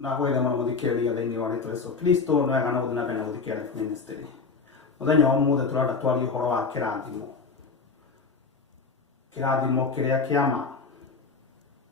na kwenda mana muthikĩrĩria thĩinĩ wa rĩtwa Yesu Kristo nĩ wega na gũthiĩ na mbere na gũthikĩrĩria ministry. Mũthenya wa ũmũthĩ tũrenda twarie ũhoro wa kĩrathimo. Kĩrathimo kĩrĩa kĩa ma.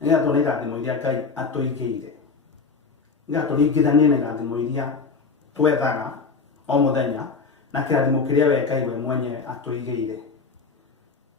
Nĩgetha tuone irathimo iria Ngai atũigĩire. Nĩgetha tũringithanie na irathimo iria twethaga o mũthenya na kĩrathimo kĩrĩa we Ngai we mwenyewe atũigĩire.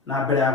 Na mbere ya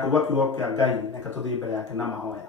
kũigua kiugo kĩa Ngai reke tũthiĩ mbere yake na mahoya.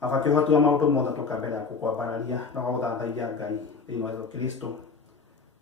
Baba kĩhoti wa maũndũ mothe tũka mbere yaku kwambararia na gũthathaiya Ngai thĩinĩ wa Yesu Kristo.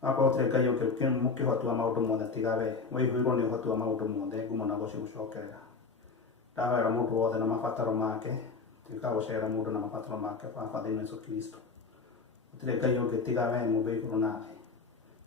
Akorwo tũrĩ Ngai ũkĩhoti wa maũndũ mothe tiga we wĩihũirwo nĩ ũhoti wa maũndũ mothe ngumo na gũcokerera. Ndahoera mũndũ wothe na mabataro make tuĩka gũcerera mũndũ na mabataro make Baba thĩinĩ wa Yesu Kristo. Gũtirĩ Ngai ũngĩ tiga we mũmbe igũrũ na thĩ.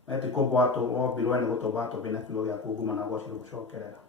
We ti kũmbwo wombirwo nĩ gũtũmba tũmbĩ na kiugo gĩaku ngumo na gũcokerera.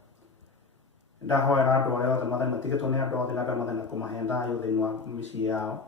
Ndahoera andũ arĩa othe mathani matigĩtwo nĩ andũ othe na mbere mathani kũmahe thayũ thĩinĩ wa mĩciĩ yao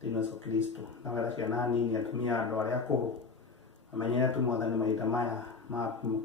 thĩinĩ wa Yesu Kristo. Ndahoera ciana nini atumia andũ arĩa akũrũ amenyere tu mwathani mahinda maya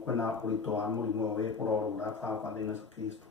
kwĩna ũritũ wa mũrimũ ũyũ ũrorũra Baba thĩinĩ wa Yesu Kristo.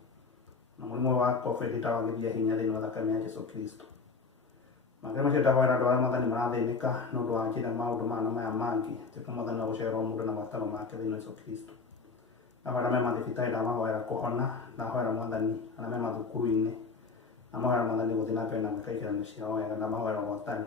Na mũrimũ wa COVID ndawagithia hinya thĩinĩ wa thakame ya Yesu Kristo. Magĩrĩ macio ndahoera andũ arĩa mathani marathĩnĩka nĩ ũndũ wa njĩra maũndũ maya mangĩ tuĩka mathani wa gũcerera mũndũ na mabataro make thĩinĩ wa Yesu Kristo. Ndahoera me mathibitarĩ ndamahoera kũhona, ndahoera mwathani arĩa me mathukuru-inĩ, ndahoera mwathani gũthiĩ na mbere na gwĩka igeranio ciao wega, ndamahoera ũhotani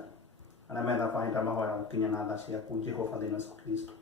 arĩa me thabarĩ ndamahoera gũkinya na tha ciaku Jehova thĩinĩ wa Yesu Kristo.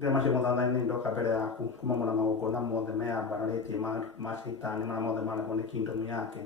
Ngĩra macio mwathani ndoka mbere yaku kumana na magongona mothe meyambararĩtie ma Shaitani marĩa mothe marehwo nĩ kingdom yake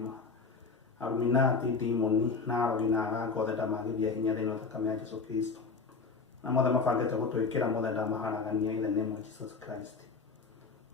Illuminati, demoni na arori na aganga othe ndamagithia hinya thĩinĩ wa thakame ya Yesu Kristo. Na mothe mabangĩte gũtwĩkĩra mothe ndamaharagania in the name of Jesus Christ.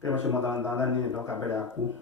Ngĩra macio mwathani ndoka mbere yaku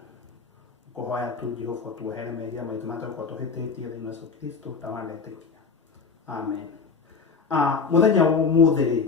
kũhoya tu Jehova tuohere mehia maitũ marĩa tũkorwo tũhĩtĩtie thĩinĩ wa Yesu Kristo ndawandetĩkia. Amen. Mũthenya wa ũmũthĩ rĩ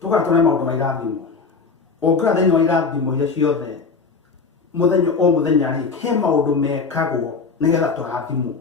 tũkorwo tũrĩ maũndũ ma irathimo. Ũngĩra thĩinĩ wa irathimo iria ciothe mũthenya o mũthenya rĩ he maũndũ mekagwo nĩgetha tũrathimwo.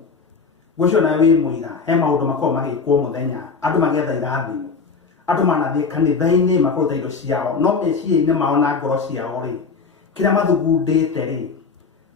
Ngwĩciria nawe wĩ mũira he maũndũ makoragwo magĩkwo mũthenya andũ magĩetha irathimo. Andũ manathiĩ kanitha-inĩ makũruta indo ciao no meciria-inĩ mao na ngoro ciao rĩ kĩrĩa mathugundĩte rĩ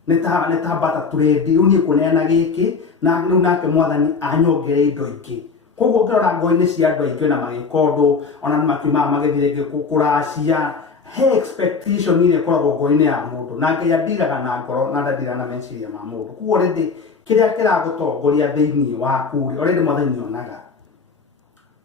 nĩ ta mbata tũrendi rĩu niĩ kũneana gĩkĩ na rĩu nake mwathani anyongere indo ingĩ. Koguo ũngĩrora ngoro-inĩ cia andũ aingĩ na magĩka ũndũ ona nĩ makiumaga magĩthiĩ rĩngĩ kũracia he expectation iria ĩkoragwo ngoro-inĩ ya mũndũ na Ngai andiraga na ngoro na ndandiraga na meciria ma mũndũ. Koguo rĩndĩ kĩrĩa kĩragũtongoria thĩinĩ waku rĩ already mwathani onaga.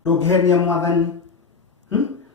Ndũngĩhenia mwathani.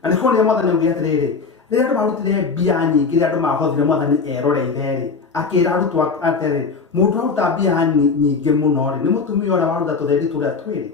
Na nĩ kuonania mwathani ũngĩ atĩrĩrĩ rĩrĩa andũ marutire mbia nyingĩ rĩrĩa andũ mahothire mwathani eroreire rĩ akĩra arutwo atĩrĩ mũndũ aruta mbia nyingĩ mũno rĩ nĩ mũtumia ũrĩa waruta tũtheri tũrĩa twĩrĩ.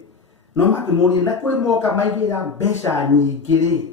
No makĩmũria na kũrĩ moka maigĩra mbeca nyingĩ rĩ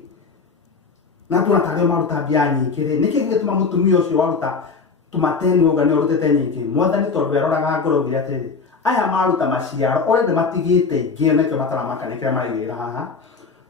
na tuona tarĩo maruta mbia nyingĩ rĩ nĩkĩ gĩtũma mũtumia ũcio waruta tũmateni ũguo nĩ ũrutĩte nyingĩ. Mwathani tondũ eroraga ngoro ũgire atĩrĩ aya maruta maciaro already matigĩte ingĩ nakĩo mataramaka nĩkĩo maraigĩra haha.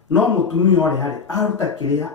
No mũtumia ũrĩa rĩ aruta kĩrĩa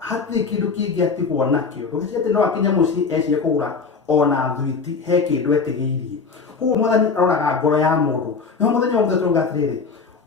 hatirĩ kĩndũ kĩngĩ atigwo nakĩo. Ndũgĩcirie atĩ no akinye mũciĩ ecirie kũgũra ona thwiti he kĩndũ etigĩirie. Koguo mwathani aroraga ngoro ya mũndũ. No mũthenya ũmwe tũrauga atĩrĩrĩ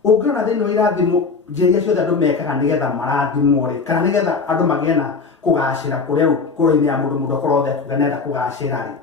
ũngĩona thĩinĩ wa irathimo njĩra iria ciothe andũ mekaga nĩgetha marathimwo rĩ kana nĩgetha andũ magĩe na kũgacĩra kũrĩa ngoro-inĩ ya mũndũ akorwo othe akiuga nĩenda kũgacĩra rĩ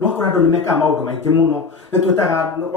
no kũrĩ andũ nĩ mekaga maũndũ maingĩ mũno nĩ twĩtaga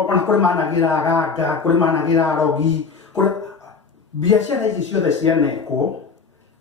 ona kũrĩ managĩra aganga kũrĩ managĩra arogi biacara ici ciothe cianekwo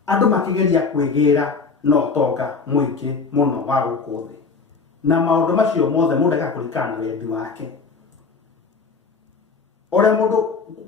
andũ makĩgeria kwĩgĩra na ũtonga mũingĩ mũno wa gũkũ thĩ na maũndũ macio mothe mũndũ ekaga kũringana na wendi wake. Ũrĩa mũndũ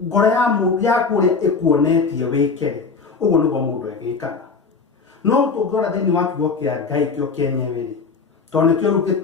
ngoro yaku ũrĩa ĩkuonetie wĩke ũguo nĩguo mũndũ egĩkaga. No tũngĩrora thĩinĩ wa kiugo kĩa Ngai kĩo kĩenyewe rĩ tondũ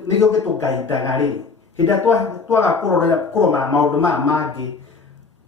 nĩkĩo gĩtũgaindaga rĩ hĩndĩ ĩrĩa twaga kũrora maũndũ maya mangĩ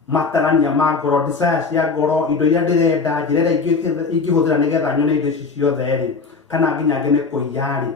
matarania ma ngoro desire cia ngoro indo iria ndĩrenda njĩra ĩrĩa ingĩhũthĩra nĩgetha nyone indo ici ciothe rĩ kana nginya angĩ nĩ kũiya rĩ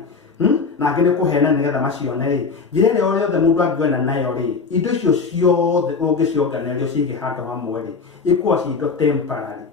na angĩ nĩ kũheana nĩgetha macione rĩ njĩra ĩrĩa yothe mũndũ angĩona nayo rĩ indo icio ciothe ũngĩcionganĩrĩrio ciĩge handũ hamwe rĩ ikorwo ci indo temporary.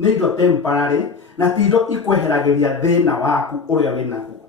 Nĩ indo temporary na ti indo ikweheragĩria thĩna waku ũrĩa wĩnaguo.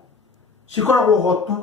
Cikoragwo ho tu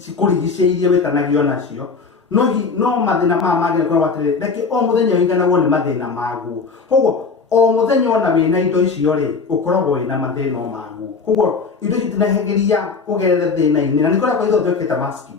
cikũrigicĩirie wĩtanagio nacio no mathĩna maya mangĩ nĩkoragwo atĩrĩrĩ reke o mũthenya wĩiganagwo nĩ mathĩna maguo. Koguo o mũthenya ona wĩna indo icio rĩ ũkoragwo wĩna mathĩna maguo. Koguo indo ici itinahĩgĩria ũgerere thĩna-inĩ na nĩkoragwo ithuothe twĩkĩte maski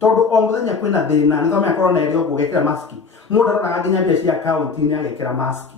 tondu o muthenya kwina thina ni thome akorwo na rio gugekira mask mundu aroraga nginya mbia cia account ni agekira mask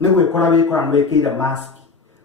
ni gwikora wikora no wikira mask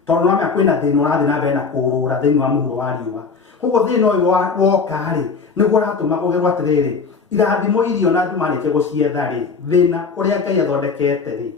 tondu no kwina thina urathi na mbere na kurura thiini wa muhuro wa riua koguo thina uyu woka ri niguo ratuma gugerwa atiriri irathimo irio na andu marike gucietha ri thina uria Ngai athondekete ri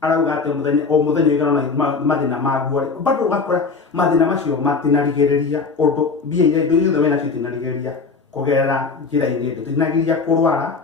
arauga ati muthenya igana mathina maguo ri bado ugakora mathina macio matinarigiriria undu mbia iria indo wena cio tinarigiriria kugerera njira-ini ndu tinagiriria kurwara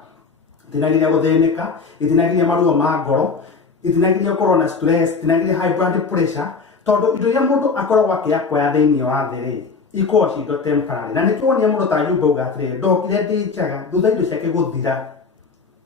tinagiriria guthinika itinagiriria maruo ma ngoro itinagiriria gukorwo na stress tinagiriria high blood pressure tondu indo iria mundu akoragwo akiakoya thiini wa thi ri ikorwo ci indo temporary na nituonia mundu ta Ayubu uga atiri ndokire ndi njaga thutha indo ciake guthira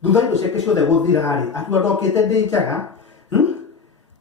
thutha indo ciake ciothe guthira ri atua ndokite ndi njaga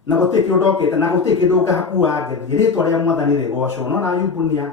na gutiki ndokite na gutiki ndu ngahakua ngethi ritwa ria mwathani rigocwo no na Ayubu nia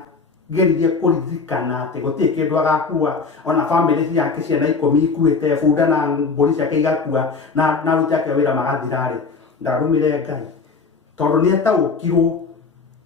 geririe kuririkana ati gutiki ndu agakua ona family yake ciana 10 ikuite bunda na mburi ciake igakua na aruti ake wira magathira ri ndarumire Ngai tondu ni etaukirwo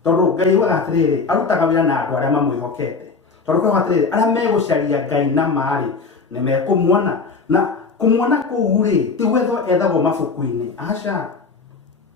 tondu Ngai wagatiriri arutaga wira na andu aria mamwihokete tondu kwa atiriri aria megucaria Ngai na mari ni mekumuona na kumuona kuu ri ti gwetho ethagwo mabuku-ini aca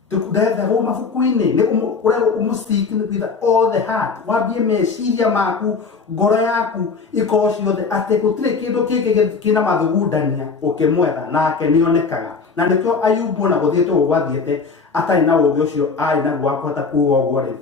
tukudethagwo mabuku-ini ni uria umuseek with all the heart wambie meciria maku ngoro yaku ikorwo ciothe ati gutire kindu kiki kina mathugundania ukimwetha nake nionekaga na nikio Ayubu na guthiete gwathiete atari na ugi ucio ai na gwakota kuwa uguo ri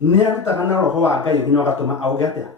ni arutaga na roho wa Ngai nginya agatuma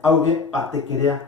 auge ati kiria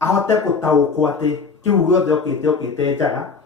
ahote gutaukwo ati kiu giothe okite njaga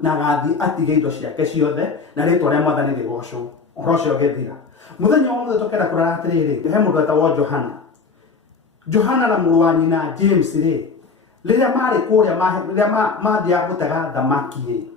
na gathi atige indo ciake ciothe na ritwa ria mwathani rigocwo uhoro ucio githira muthenya wothe tukenda kurara atiriri he mundu etagwo Johana na muru wa nyina James ri riria mari kuria riria mathia gutega thamaki ri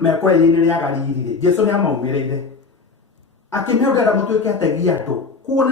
mekura-ini ria Galili ri Jesu ni amaumirire akimeuria mutuike ategi andu kuo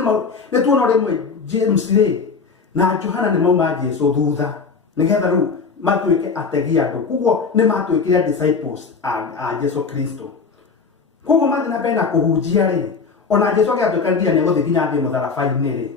ni tuona rimwe James ri na Johana ni mauma Jesu thutha nigetha riu matuike ategi andu kuguo ni matuikire disciples a Jesu Kristo kuguo mathi na mbere na kuhunjia ri ona Jesu agatuikanithia ni guthi nginya thi mutharabai-ini ri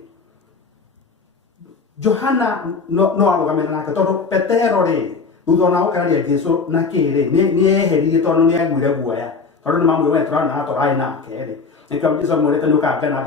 Johana no arugamira nake tondu Petero ri thutha ona gukararia Jesu na kiri ni eheririe tondu ni aiguire guoya tondu ni mamwire turana atorai nake ri nikao Jesu amwirite ni ukangana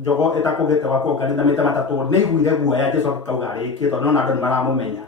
njogo itakugite wakuonganitha maita matatu ni aiguire guoya Jesu akauga arikie tondu ona andu ni maramumenya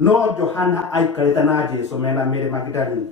no Johana aikarite na Jesu mena Mary Magdalene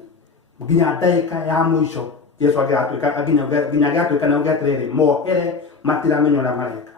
nginya ndagika ya mwisho Jesu agatuika nginya agatuika na ugatiriri mohere matiramenya uria mareka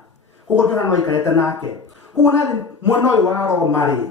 kuguo Johana no aikarite nake kuguo nathi mwana uyu wa Roma ri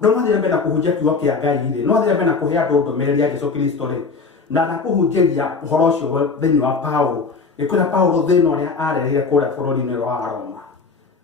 no nathi mbere na kuhunjia kiugo kia Ngai ri no nathi mbere na kuhe andu ndumiriri ya Jesu Kristo ri na kuhunjiria uhoro ucio thiini wa Paulo ikwira Paulo thina uria arereire kuria bururi-ini rwa Roma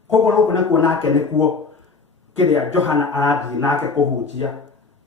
kuguo ruku nakuo nake nikuo kiria Johana arathii nake kuhunjia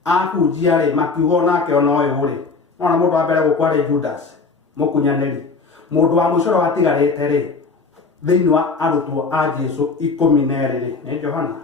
ahunjia ri makiugo nake ona uyu ri ona mundu wa mbere gukwari Judas mukunyaniri mundu wa mucoro watigarite ri thiini wa arutwo a Jesu 12 ri ni Johana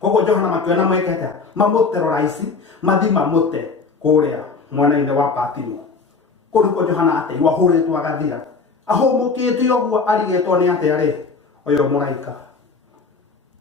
koguo Johana makiona mwekete mamuterrorize mathi mamute kuria mwana-ini wa Patimo kuruko Johana ateirwo ahuritwo agathira ahumukite uguo arigetwo ni atia ri uyu muraika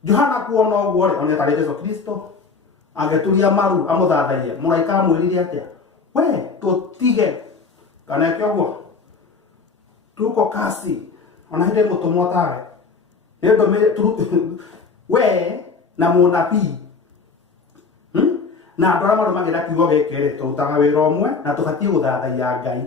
Johana kuona uguo ri ona tari Jesu Kristo ageturia maru amuthathaie muraika amwirire atia we tutige kana kioguo tuko kasi ona hinde mutumwo tawe nindo we na munabii na andu aria marumagira kiugo giki ri turutaga wira umwe na tubatie guthathaia Ngai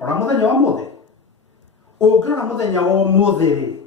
ona muthenya wa muthe ungirora muthenya wa muthe ri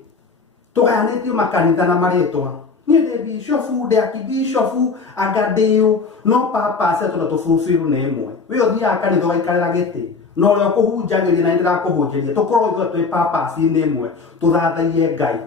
tugayanitio makanitha na maritwa ni ndi bishofu ndi akibishofu agadiu no papa aseto na tufulfill ni imwe we othia kanitha waikarira giti no rio kuhunjagiria na ndira kuhunjiria tukorwo ithuĩ twi papa si ni imwe tuthathaie Ngai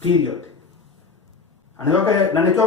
period na nikio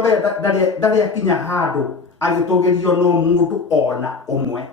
ndari akinya handu agitugerio no mundu ona umwe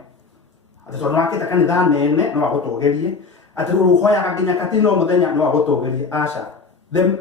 ati tondu akita kanitha nene no agutugerie ati ruhoyaga nginya katino muthenya no agutugerie aca them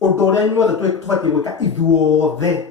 undu uria inyuothe tubatie gwika ithuothe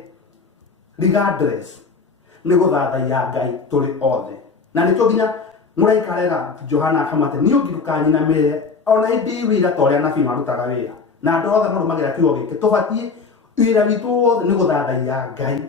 regardless ni guthathaia Ngai turi othe na nikio nginya muraikarera Johana akamate ni ungiruka nyina mere ona indi wira toria nabii marutaga wira na andu othe marumagira kiugo giki tubatie wira witu wothe ni guthathaia Ngai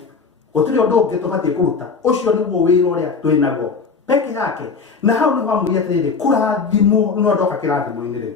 gutiri undu ungi tubatie kuruta ucio niguo wira uria twinaguo peke yake na hau ni hamuri atiriri kurathimo no ndoka kirathimo-ini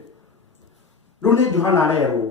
riu ni Johana arerwo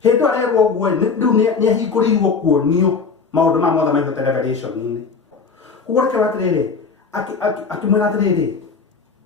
hindu arerwo uguo riu ni ahingũrĩirwo kuonio maundu ma mothe maitũ revelation-ini kuguo reke atiriri akimwira atiriri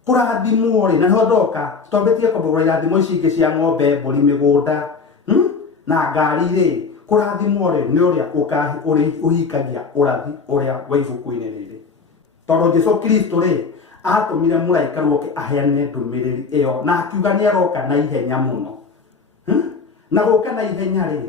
kurathimo ri na no ndoka tombetie kũgũra irathimo ici ingĩ cia ng'ombe mbũri mĩgũnda na ngari ri kurathimo ri ni uria uhikagia urathi uria wa ibuku-ini riri tondu Jesu Kristo ri atumire muraika ruoke aheane ndumiriri iyo na akiuga ni aroka na ihenya muno na guka na ihenya ri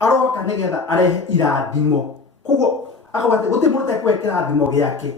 aroka nigetha arehe irathimo kuguo akawate guti murute kwe kirathimo giake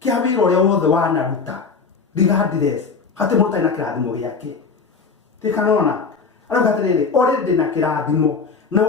kia wira uria wothe wanaruta regardless hati murute na kirathimo giake tikanona arauga atiriri already na kirathimo na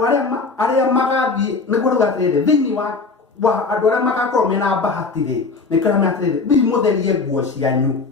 aria magathie niguo rauga atiriri thiini wa andu aria magakorwo mena bahati ri nikana atiriri thii mutherie nguo cianyu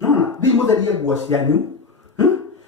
nona thii mutherie nguo cianyu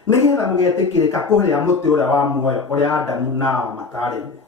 nigetha mugetikirika kuria muti uria wa muoyo uria Adamu nao matarire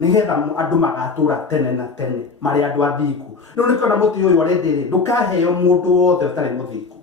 nigetha andu magatura tene na tene mari andu athiku riu nikiona muti uyu already ri ndukaheo mundu wothe utari muthiku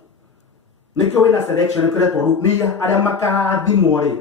nikio wina selection nikuretwo ru ni aria makathimwo ri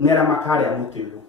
ni aria makaria muti uyu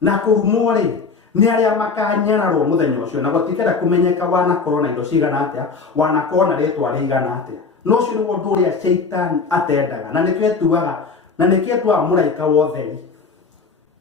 na kurumwo ri ni aria makanyararwo muthenya ucio na gutikenda kumenyeka wanakorwo na indo cigana atia wanakorwo na ritwa rigana atia no ucio niguo undu uria Satan atendaga na nikio etuaga na nikio etuaga muraika wotheri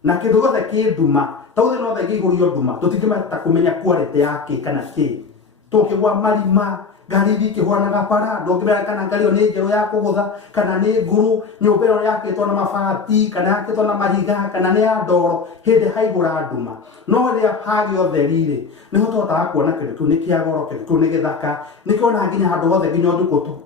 na kindu gothe kinduma tauthe no thegi igurio nduma tutingimata kumenya quality yake kana ki tukigwa marima ngari ikihwanaga bara ndongimera kana ngari yo ni njeru ya kugutha kana ni nguru nyumba ĩyo yakĩtwo na mabati kana yakĩtwo na mahiga kana ni ya ndoro hindi haigura nduma no ria hagi otheri ri ni hototaga kuona kindu kiu ni kia goro kindu kiu ni githaka ni kiona nginya handu hothe nginya nduko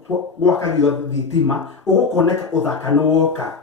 gwakagio thitima ugukoneka uthaka ni woka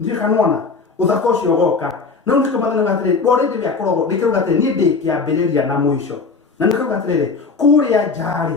ndi kanona uthaka ucio goka no ni kamathana gatire bore ndi ya korogo ndikiruga atire ni ndi kiambiriria na muico na nikiruga atire kuria njari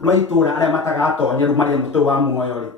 maitura aria matagatonyeru mari mutu wa muoyo ri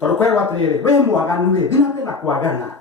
tondu kwerwo atiriri we mwaganu ri thina mbena kwagana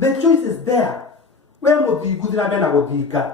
the choice is there we muthingu thina mbena guthinga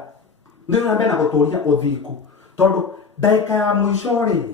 thina mbena guturia uthingu tondu ndaika ya muico ri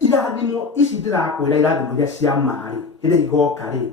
irathimo ici ndirakwira irathimo iria cia mari hindi igoka ri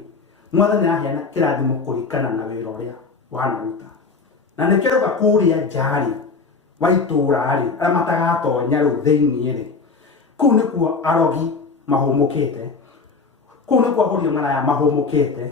mwathani aheana kirathimo kurikana na wira uria wanaruta na nikiruga kuria njari waitura ri aria matagatonya riu thiini ri kuu nikuo arogi mahumukite kuu nikuo ahoria maraya mahumukite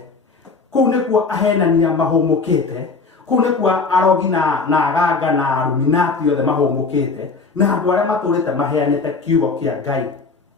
kuu nikuo ahenania mahumukite kuu nikuo arogi na aganga na aruminati othe mahumukite na andu aria maturite maheanite kiugo kia Ngai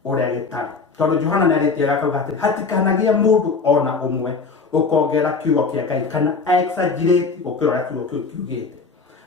uria gitari tondu Johana naritie akauga ati hatikanagia mundu ona umwe ukongera kiugo kia Ngai kana exaggerate ukirora kiugo kiu kiugite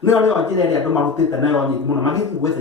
no leo njira iria andu marutite nayo nyingi muno magithi gwetha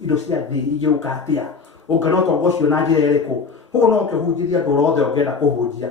indo cia thi igiuka atia ukana to gocio na njira iriku hugo no kihunjiria andu rothe ongenda kuhunjia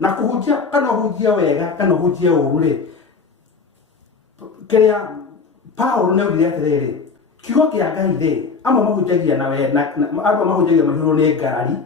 na kuhunjia kana hunjia wega kana hunjia uru ri kiria Paulo ne ugire atiriri kiugo kia Ngai ri amwe mahunjagia na we na andu mahunjagia mahiro ni ngari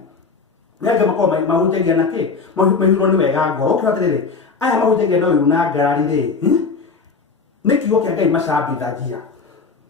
nenge makoma mahunjagia na ki mahiro ni wega ngoro kira atiriri aya mahunjagia na uyu na ngari ri ni kiugo kia Ngai macambithagia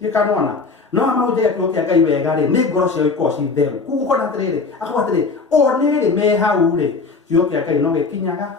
tikanona no mahunjagia kiugo kia Ngai wega ri ni ngoro cio ikorwo ci theru kuguo kona atiriri akauga atiriri o niri me hau ri kiugo kia Ngai no gikinyaga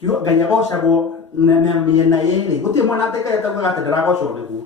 kiugo Ngai agocagwo na miena yeri gutie mwana ateka yataguga ati ndaragocwo niguo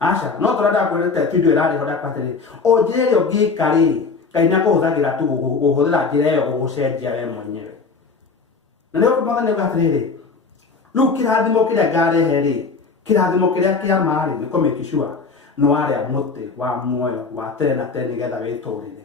aca no turenda kwirite kindu irari hoda kwatiri o njira iyo ngika ri Ngai nakuhuthagira tu guhuthira njira iyo gugucenjia we mwenyewe na ndio kumathana ni atiriri riu kirathimo kiria ngarehe ri kirathimo kiria kia mari ni kumake sure no aria muti wa muoyo wa tene na tene nigetha witurire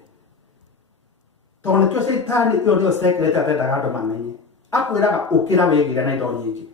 tondu kio Satan iyo ndio secret atendaga andu mamenye akwiraga ukira wigire na indo nyingi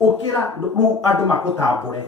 ukira ru andu makutambure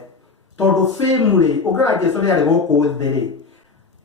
tondu fame ri ukira Jesu ri ari guku thiri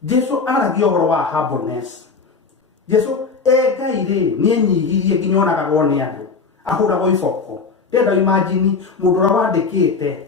Jesu aragio horo wa humbleness Jesu Ngai ri ni enyihirie nginya onagagwo ni andu ahuragwo iboko ndenda imagine mundu ura wandikite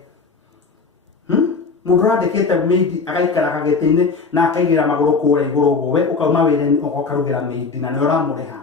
mundu wandikite meidi agaikara kagete-ini na akaigira maguru kure iguru gwe ukauma wire ukarugira meidi na ni uramureha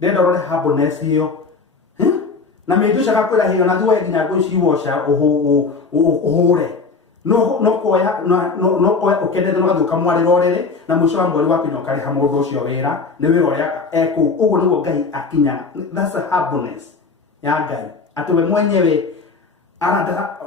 ndenda rore happiness iyo na me ndusha kakwira hiyo na thuwe nginya gwiciwosha uhure no koya no koya ukendete no gathuka mwari rorere na mwisho wa mweri waku nyokari ha mundu ucio wira ni wira uria eku uguo niguo Ngai akinya. That's a happiness ya Ngai ati we mwenyewe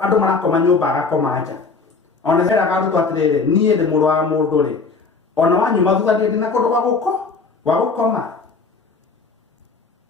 andu marakoma nyumba agakoma nja ona hera garutu atiriri nie ndi muru wa mundu ri ona wanyuma thuthanie ndina kundu gwa gukoma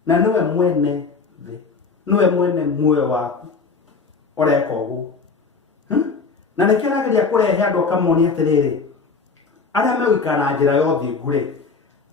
na niwe mwene thi niwe mwene muoyo waku ureka uguo na nikirageria kurehe andu akamoni atiriri aria megwikara na njira yothe ngure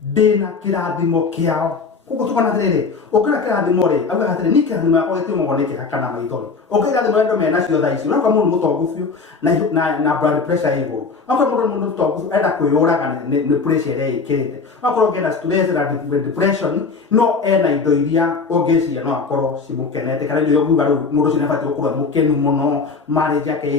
ndina kirathimo kiao kuko tukana atiriri ukira kirathimo ri auga atiriri ni kirathimo yakwa gitimo niki hakana maithori ukira kirathimo endo mena cio thaici na kwa mundu mutongu biu na blood pressure iguru akwa mundu mutongu enda kwiyuraga ni pressure ire ikirite akwa ngenda stress na depression no ena indo iria ungicia no akorwo cimukenete kana ndio nguga ru mundu cine bati gukorwo mukenu muno marriage yake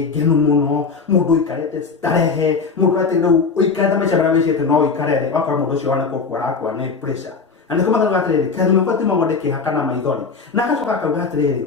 igenu muno mundu ikarete starehe mundu ati ru uikarete maisha bara wicete no ikarere akwa mundu cio wana kukwara kwa ni pressure ande kama thana atiriri kirathimo kwati mawonde kihakana maithori na agacoka akauga atiriri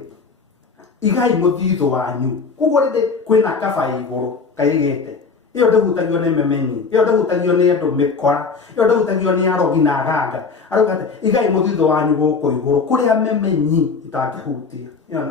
igai muthitho wanyu kuguo rinde kwina kaba iguru kaigite iyo ndihutagio ni memenyi iyo ndihutagio ni andu mikora iyo ndihutagio ni arogi na ganga arauga ati igai muthitho wanyu guku iguru kuria memenyi itangihutia iyo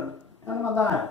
ana mathaya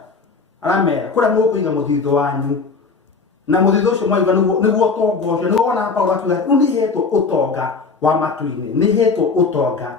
aramera kuria mukuiga muthitho wanyu na muthitho ucio mwaiga niguo utonga ucio niguo wona Paulo akiuga nihetwo utonga wa matuini nihetwo utonga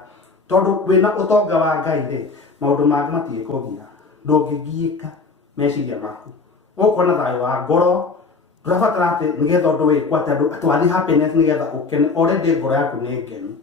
tondu wina utonga wa Ngai ri maundu mangi matigikugira ndungigiika meciria maku ukona thayo wa ngoro turabatara ati nigetha undu wikwo ati andu atwathi happiness nigetha ukene already ngoro yaku ni ngenu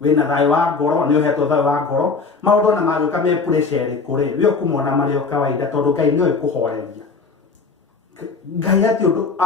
wina thayo wa ngoro ni uhetwo thayo wa ngoro maundu na magwika me pressure kuri wi ukumona mari o kawaida tondu Ngai ni ikuhoreria Ngai ati undu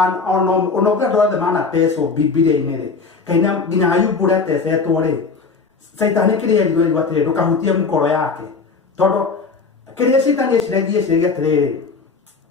ono ga ndothe mana teso Biblia-ini ri kaina nginya Ayubu ria tesetwo ri Saitani kiria rirwe atiri ndukahutie mukoro yake tondu kiria Saitani eciragia atiriri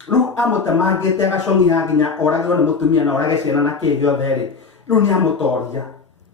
riu amutemangite agacong'ia nginya oragirwo ni mutumia na orage ciana na kii giothe ri riu ni amutoria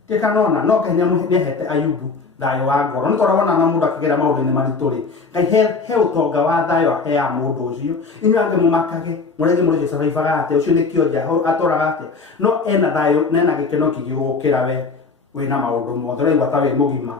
tikanona no Ngai niahete Ayubu thayo wa ngoro ni twarabona na mundu akigera maundu-ini maritu ri Ngai he utonga wa thayo hea mundu ucio inyu angi mumakage murege muri survivaga ate ucio ni kionja atoraga ate no ena thayo nena gikeno kigigukira we wina maundu mothe uraigua ta wi mugima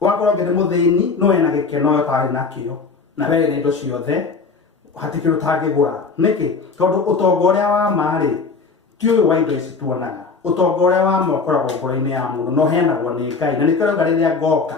wakorwo ngende muthini no ena gikeno tari nakio na we ni indo ciothe hatikiro tangigura niki tondu utonga uria wa mari ti uyu wa indo ici tuonaga utonga uria wa mokoragwo ngoro-ini ya mundu no henagwo ni Ngai na nikirauga riria ngoka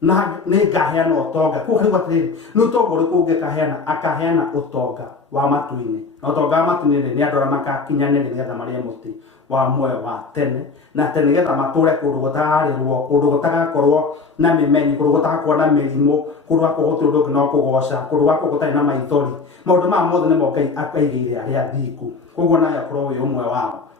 na ni ngaheana utonga ku hari gwatiriri ni utonga uriku ungikaheana akaheana utonga wa matu-ini na utonga wa matu-ini ni andu aria makakinyanire nigetha marie muti wa muoyo wa tene na tene nigetha mature kundu gutaharirwo kundu gutagakorwo na mimenyi kundu gutagakorwo na mirimu kundu gakuhutia undu ungi no kugoca kundu gaku gutari na maithori maundu maya mothe nimo Ngai akaigire aria thiku koguo nawe akorwo wi umwe wao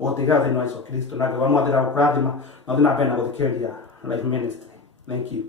utiga thini wa Yesu Kristo na Ngai wamwathira gukurathima na thina mbere na guthikiriria Life Ministry. Thank you.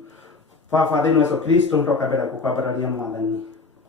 Baba thini wa Yesu Kristo ndoka mbere gukwambararia mwathani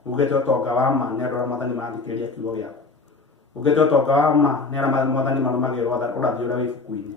ugete utonga wa ma ni andu aria mwathani mathikiriria kiugo giaku ugete utonga wa ma ni aria mwathani marumagirwo urathi uria wi ibuku-ini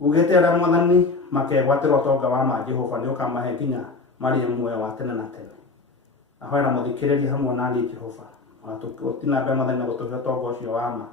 ugete aria mwathani makegwatira utonga wa ma Jehova ni ukamahe nginya marie muoyo wa tene na tene ahoya na muthikiriria hamwe nani Jehova utina mbere mwathani na gutuhe utonga ucio wa ma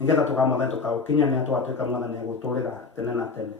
nigetha tukamwathani tukaukinyania twatuika mwathani aguturira tene na tene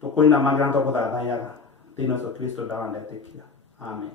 tukuina mangira tukuthathayaga thini wa Yesu Kristo ndawa ndetikia amen.